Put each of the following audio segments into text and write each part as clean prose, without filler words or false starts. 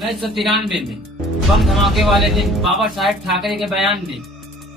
1993 में बम धमाके वाले दिन बाबा साहेब ठाकरे के बयान ने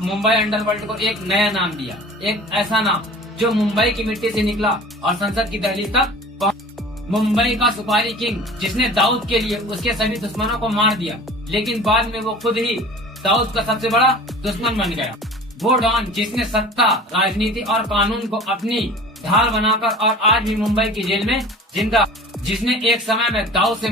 मुंबई अंडरवर्ल्ड को एक नया नाम दिया, एक ऐसा नाम जो मुंबई की मिट्टी से निकला और संसद की दहलीज तक पहुंचा। मुंबई का सुपारी किंग, जिसने दाऊद के लिए उसके सभी दुश्मनों को मार दिया, लेकिन बाद में वो खुद ही दाऊद का सबसे बड़ा दुश्मन बन गया। वो डॉन जिसने सत्ता, राजनीति और कानून को अपनी ढाल बनाकर और आज भी मुंबई की जेल में जिंदा, जिसने एक समय में दाऊद से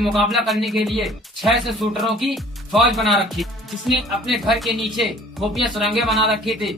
मुकाबला करने के लिए 600 शूटरों की फौज बना रखी, जिसने अपने घर के नीचे खुफिया सुरंगें बना रखी थी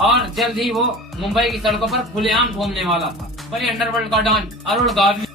और जल्द ही वो मुंबई की सड़कों पर खुलेआम घूमने वाला था। बड़े अंडरवर्ल्ड का डॉन अरुण गावली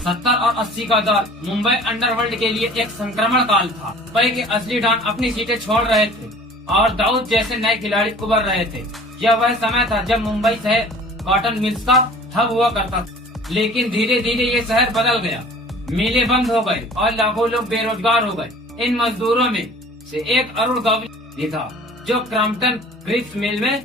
70 और 80 का दौर मुंबई अंडरवर्ल्ड के लिए एक संक्रमण काल था। मुंबई के असली डॉन अपनी सीटें छोड़ रहे थे और दाऊद जैसे नए खिलाड़ी उभर रहे थे। यह वह समय था जब मुंबई शहर कॉटन मिल्स का हब हुआ करता था, लेकिन धीरे धीरे ये शहर बदल गया। मिलें बंद हो गए और लाखों लोग बेरोजगार हो गए। इन मजदूरों में से एक अरुण गावली भी था, जो क्रम्पटन ग्रिप्स मिल में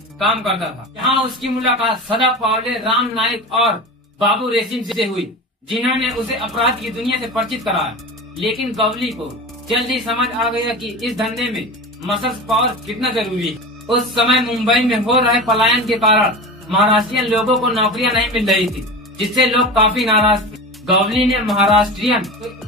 काम करता था। यहाँ उसकी मुलाकात सदा पावले राम नाइक और बाबू रेसिम से हुई, जिन्होंने उसे अपराध की दुनिया से परिचित कराया। लेकिन गावली को जल्द ही समझ आ गया कि इस धंधे में मसल्स पावर कितना जरूरी है। उस समय मुंबई में हो रहे पलायन के कारण महाराष्ट्रियन लोगों को नौकरियां नहीं मिल रही थी, जिससे लोग काफी नाराज थे। गावली ने महाराष्ट्रियन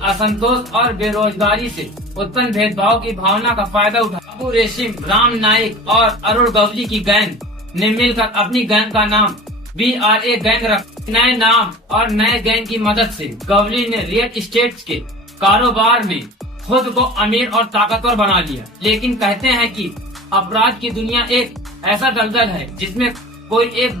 असंतोष और बेरोजगारी से उत्पन्न भेदभाव की भावना का फायदा उठाया। बाबू रेसिम, राम नाइक और अरुण गावली की गैंग ने मिलकर अपनी गैंग का नाम BRA गैंग रखा। नए नाम और नए गैंग की मदद से गावली ने रियल एस्टेट के कारोबार में खुद को अमीर और ताकतवर बना लिया। लेकिन कहते हैं कि अपराध की दुनिया एक ऐसा दलदल है जिसमें कोई एक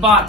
बार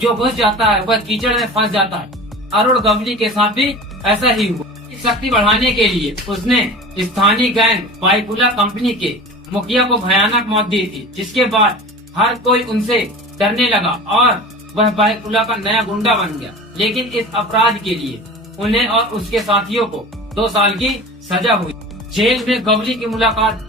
जो घुस जाता है वह कीचड़ में फंस जाता है। अरुण गावली के साथ भी ऐसा ही हुआ। शक्ति बढ़ाने के लिए उसने स्थानीय गैंग बाइकुला कंपनी के मुखिया को भयानक मौत दी थी, जिसके बाद हर कोई उनसे डरने लगा और वह बाइकुला का नया गुंडा बन गया। लेकिन इस अपराध के लिए उन्हें और उसके साथियों को 2 साल की सजा हुई। जेल में गावली की मुलाकात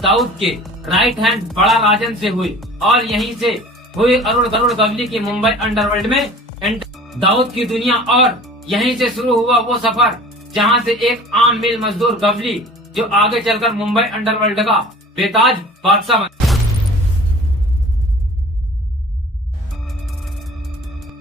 दाऊद के राइट हैंड बड़ा राजन से हुई और यहीं से हुई अरुण गावली की मुंबई अंडरवर्ल्ड में दाऊद की दुनिया। और यहीं से शुरू हुआ वो सफर जहां से एक आम मिल मजदूर गावली जो आगे चलकर मुंबई अंडरवर्ल्ड का बेताज बादशाह बना।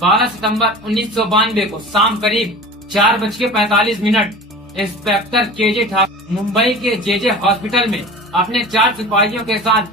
12 सितंबर 1992 को शाम करीब 4:45 इंस्पेक्टर KJ ठाकुर मुंबई के JJ हॉस्पिटल में अपने 4 सिपाहियों के साथ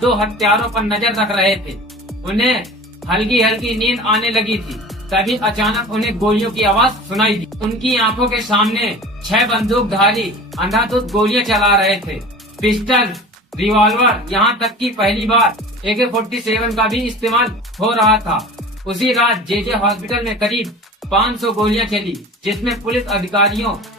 2 हत्यारों पर नजर रख रहे थे। उन्हें हल्की हल्की नींद आने लगी थी, तभी अचानक उन्हें गोलियों की आवाज सुनाई दी। उनकी आंखों के सामने 6 बंदूकधारी अंधाधुंध गोलियां चला रहे थे। पिस्टल, रिवॉल्वर, यहाँ तक कि पहली बार AK-47 का भी इस्तेमाल हो रहा था। उसी रात JJ हॉस्पिटल में करीब 500 गोलियां चली, जिसमें पुलिस अधिकारियों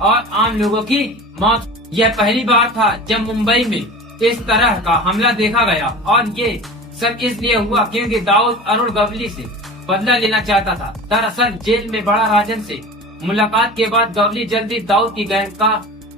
और आम लोगों की मौत। यह पहली बार था जब मुंबई में इस तरह का हमला देखा गया और ये सब इसलिए हुआ क्योंकि दाऊद अरुण गावली से बदला लेना चाहता था। दरअसल जेल में बड़ा राजन से मुलाकात के बाद गावली जल्दी दाऊद की गैंग का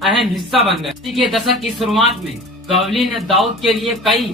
अहम हिस्सा बन गया। इसी के दशक की शुरुआत में गावली ने दाऊद के लिए कई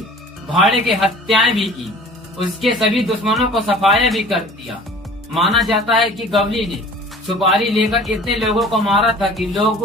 भाड़े के हत्याएं भी की, उसके सभी दुश्मनों को सफाया भी कर दिया। माना जाता है कि गावली ने सुपारी लेकर इतने लोगों को मारा था कि लोग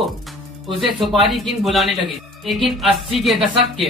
उसे सुपारी किंग बुलाने लगे। लेकिन 80 के दशक के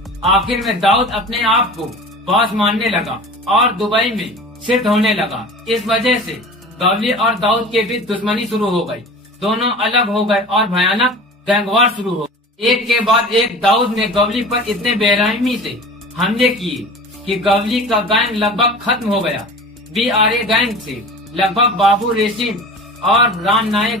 आखिर में दाऊद अपने आप को बॉस मानने लगा और दुबई में शिफ्ट होने लगा। इस वजह से गावली और दाऊद के बीच दुश्मनी शुरू हो गई। दोनों अलग हो गए और भयानक गैंगवार शुरू हो गए। एक के बाद एक दाऊद ने गावली पर इतने बेरहमी से हमले किए कि गावली का गैंग लगभग खत्म हो गया। BRA गैंग से लगभग बाबू रेसिम और राम नायक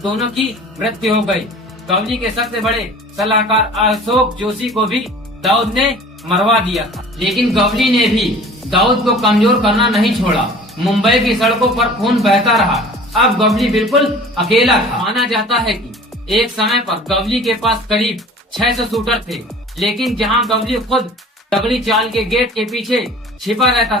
दोनों की मृत्यु हो गई। गावली के सबसे बड़े सलाहकार अशोक जोशी को भी दाऊद ने मरवा दिया था। लेकिन गावली ने भी दाऊद को कमजोर करना नहीं छोड़ा। मुंबई की सड़कों पर खून बहता रहा। अब गावली बिल्कुल अकेला था। माना जाता है कि एक समय पर गावली के पास करीब 600 शूटर थे, लेकिन जहां गावली खुद तगड़ी चाल के गेट के पीछे छिपा रहता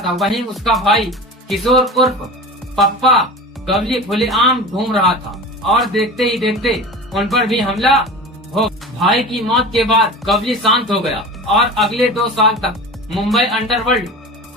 था, वहीं उसका भाई किशोर उर्फ पप्पा गावली खुलेआम घूम रहा था और देखते ही देखते उन पर भी हमला हो। भाई की मौत के बाद गावली शांत हो गया और अगले 2 साल तक मुंबई अंडरवर्ल्ड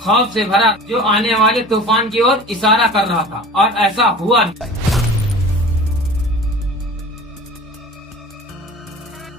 खौफ से भरा जो आने वाले तूफान की ओर इशारा कर रहा था, और ऐसा हुआ।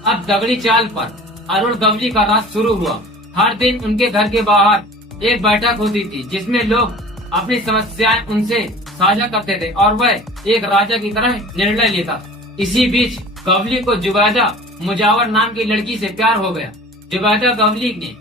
अब दगड़ी चाल पर अरुण गवली का राज शुरू हुआ। हर दिन उनके घर के बाहर एक बैठक होती थी जिसमें लोग अपनी समस्याएं उनसे साझा करते थे और वह एक राजा की तरह निर्णय लेता। इसी बीच गवली को जुबैदा मुजावर नाम की लड़की से प्यार हो गया। जुबैदा गवली के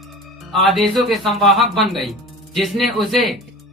आदेशों के संवाहक बन गई, जिसने उसे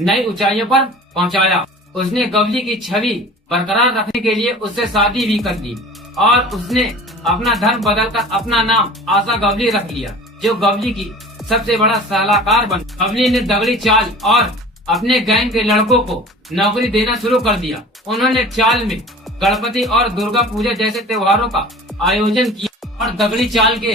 नई ऊंचाइयों पर पहुंचाया। उसने गवली की छवि बरकरार रखने के लिए उससे शादी भी कर ली और उसने अपना धर्म बदलकर अपना नाम आशा गवली रख लिया, जो गवली की सबसे बड़ा सलाहकार बन। गवली ने दगड़ी चाल और अपने गैंग के लड़कों को नौकरी देना शुरू कर दिया। उन्होंने चाल में गणपति और दुर्गा पूजा जैसे त्योहारों का आयोजन किया और दगड़ी चाल के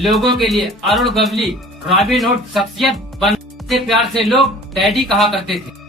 लोगों के लिए अरुण गवली रॉबिन हुड शख्सियत बन। प्यार से लोग डैडी कहा करते थे।